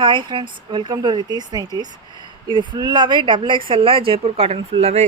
Hi friends, welcome to Ritheesh nighties. இது ஃபுல்லாகவே XXL Jaipur cotton ஃபுல்லாகவே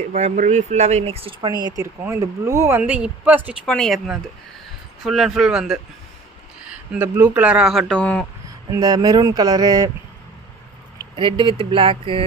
ஃபுல்லாகவே இன்றைக்கி ஸ்டிச் பண்ணி ஏற்றிருக்கோம். இந்த ப்ளூ வந்து இப்போ ஸ்டிச் பண்ணி ஏற்றினது ஃபுல் அண்ட் ஃபுல் வந்து இந்த ப்ளூ கலர் ஆகட்டும், இந்த maroon colour, red with block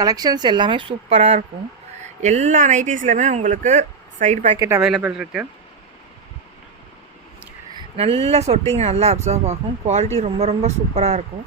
collections எல்லாமே சூப்பராக இருக்கும். எல்லா நைட்டீஸ்லையுமே உங்களுக்கு சைடு பேக்கெட் அவைலபிள் இருக்குது. நல்ல சொட்டிங் நல்லா அப்சர்வ் ஆகும். குவாலிட்டி ரொம்ப சூப்பராக இருக்கும்.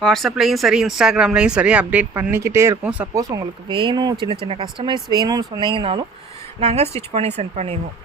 வாட்ஸ்அப்லேயும் சரி, இன்ஸ்டாகிராம்லேயும் சரி அப்டேட் பண்ணிக்கிட்டே இருக்கும். சப்போஸ் உங்களுக்கு வேணும், சின்ன சின்ன கஸ்டமைஸ் வேணும்னு சொன்னீங்கனாலும் நாங்கள் ஸ்டிச் பண்ணி சென்ட் பண்ணிடுவோம்.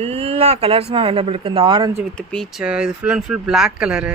எல்லா கலர்ஸுமே அவைலபிள் இருக்குது. இந்த ஆரஞ்சு வித் பீச்சு, இது full and full black colour.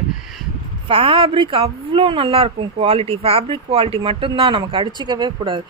Fabric அவ்வளோ நல்லாயிருக்கும். ஃபேப்ரிக் குவாலிட்டி மட்டும்தான், நமக்கு அடிச்சிக்கவே கூடாது.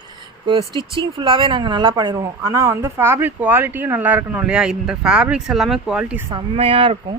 ஸ்டிச்சிங் ஃபுல்லாகவே நாங்கள் நல்லா பண்ணிடுவோம். ஆனால் வந்து ஃபேப்ரிக் குவாலிட்டியும் நல்லா இருக்கணும் இல்லையா? இந்த ஃபேப்ரிக்ஸ் எல்லாமே குவாலிட்டி செம்மையாக இருக்கும்.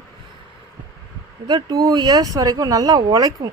இதோ 2 இயர்ஸ் வரைக்கும் நல்லா உழைக்கும்.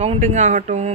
கவுண்டிங் ஆகட்டும்,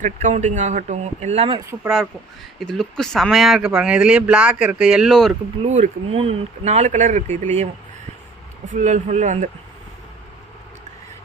த்ரெட் கவுண்டிங் ஆகட்டும், எல்லாமே சூப்பராக இருக்கும். இது லுக்கு செம்மையாக இருக்குது பாருங்கள். இதுலேயே பிளாக் இருக்குது, எல்லோ இருக்குது, ப்ளூ இருக்குது, 4 கலர் இருக்குது. இதுலேயே ஃபுல் வந்து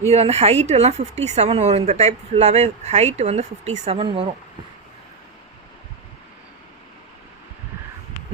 இது வந்து ஹைட் எல்லாம் 57 வரும். இந்த டைப் ஃபுல்லாகவே ஹைட்டு வந்து 57 வரும்.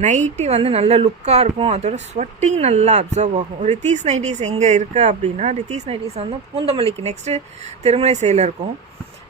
நைட்டி வந்து நல்ல லுக்காக இருக்கும். அதோட ஸ்வெட்டிங் நல்லா அப்சர்வ் ஆகும். ரித்தீஸ் நைட்டீஸ் எங்கே இருக்குது அப்படின்னா, ரித்தீஸ் நைட்டீஸ் வந்து பூந்தமல்லிக்கு நெக்ஸ்ட்டு திருமலை சைடில் இருக்கும்.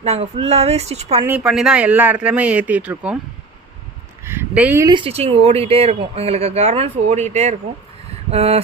நாங்கள் ஃபுல்லாகவே ஸ்டிச் பண்ணி தான் எல்லா இடத்துலையுமே ஏற்றிட்டுருக்கோம். டெய்லி ஸ்டிச்சிங் ஓடிட்டே இருக்கும். எங்களுக்கு கார்மெண்ட்ஸ் ஓடிட்டே இருக்கும்.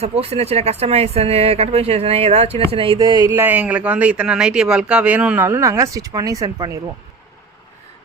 சப்போஸ் சின்ன கஸ்டமைசேஷன் ஏதாவது சின்ன இது இல்லை, எங்களுக்கு வந்து இத்தனை நைட்டியை பல்காக வேணும்னாலும் நாங்கள் ஸ்டிச் பண்ணி சென்ட் பண்ணிடுவோம்.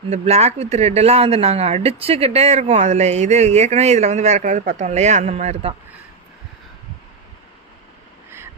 இந்த பிளாக் வித் ரெட்டெல்லாம் வந்து நாங்கள் அடிச்சுக்கிட்டே இருக்கோம். அதில் இது ஏற்கனவே இதில் வந்து வேறு கலர் பார்த்தோம் இல்லையா, அந்த மாதிரி தான்.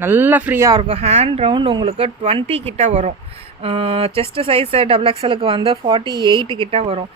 நல்லா ஃப்ரீயாக இருக்கும். ஹேண்ட் ரவுண்ட் உங்களுக்கு 20 கிட்ட வரும். செஸ்ட்டு சைஸ் XXLக்கு வந்து 48 கிட்ட வரும்.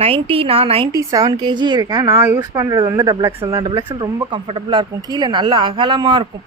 நான் 97 kg இருக்கேன். நான் யூஸ் பண்ணுறது வந்து XXL தான். XXL ரொம்ப கம்ஃபர்டபுளாக இருக்கும். கீழே நல்லா அகலமாக இருக்கும்.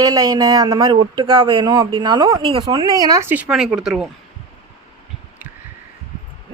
ஏ லைனு அந்த மாதிரி ஒட்டுக்கா வேணும் அப்படின்னாலும் நீங்கள் சொன்னீங்கன்னா ஸ்டிச் பண்ணி கொடுத்துருவோம்.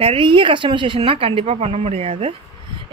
நிறைய கஸ்டமைசேஷன்னால் கண்டிப்பாக பண்ண முடியாது.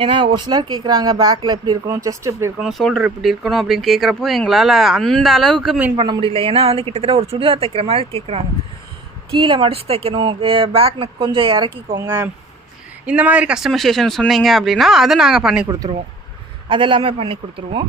ஏன்னா ஒரு சிலர் கேட்குறாங்க, பேக்கில் எப்படி இருக்கணும், செஸ்ட் எப்படி இருக்கணும், ஷோல்டர் எப்படி இருக்கணும் அப்படின்னு கேட்குறப்போ எங்களால் அந்த அளவுக்கு மீன் பண்ண முடியல. ஏன்னா வந்து கிட்டத்தட்ட ஒரு சுடிதார் தைக்கிற மாதிரி கேட்குறாங்க. கீழே மடித்து தைக்கணும், பேக் நெக் கொஞ்சம் இறக்கிக்கோங்க, இந்த மாதிரி கஸ்டமைசேஷன் சொன்னீங்க அப்படின்னா அதை நாங்கள் பண்ணி கொடுத்துருவோம். அதெல்லாமே பண்ணி கொடுத்துருவோம்.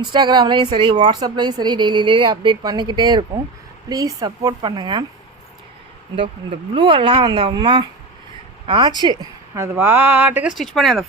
இன்ஸ்டாகிராம்லேயும் சரி, வாட்ஸ்அப்லேயும் சரி டெய்லி அப்டேட் பண்ணிக்கிட்டே இருக்கும். ப்ளீஸ் சப்போர்ட் பண்ணுங்கள். இந்த ப்ளூ எல்லாம் அந்த அம்மா ஆச்சு, அது வாட்டுக்கு ஸ்டிச் பண்ணி அந்த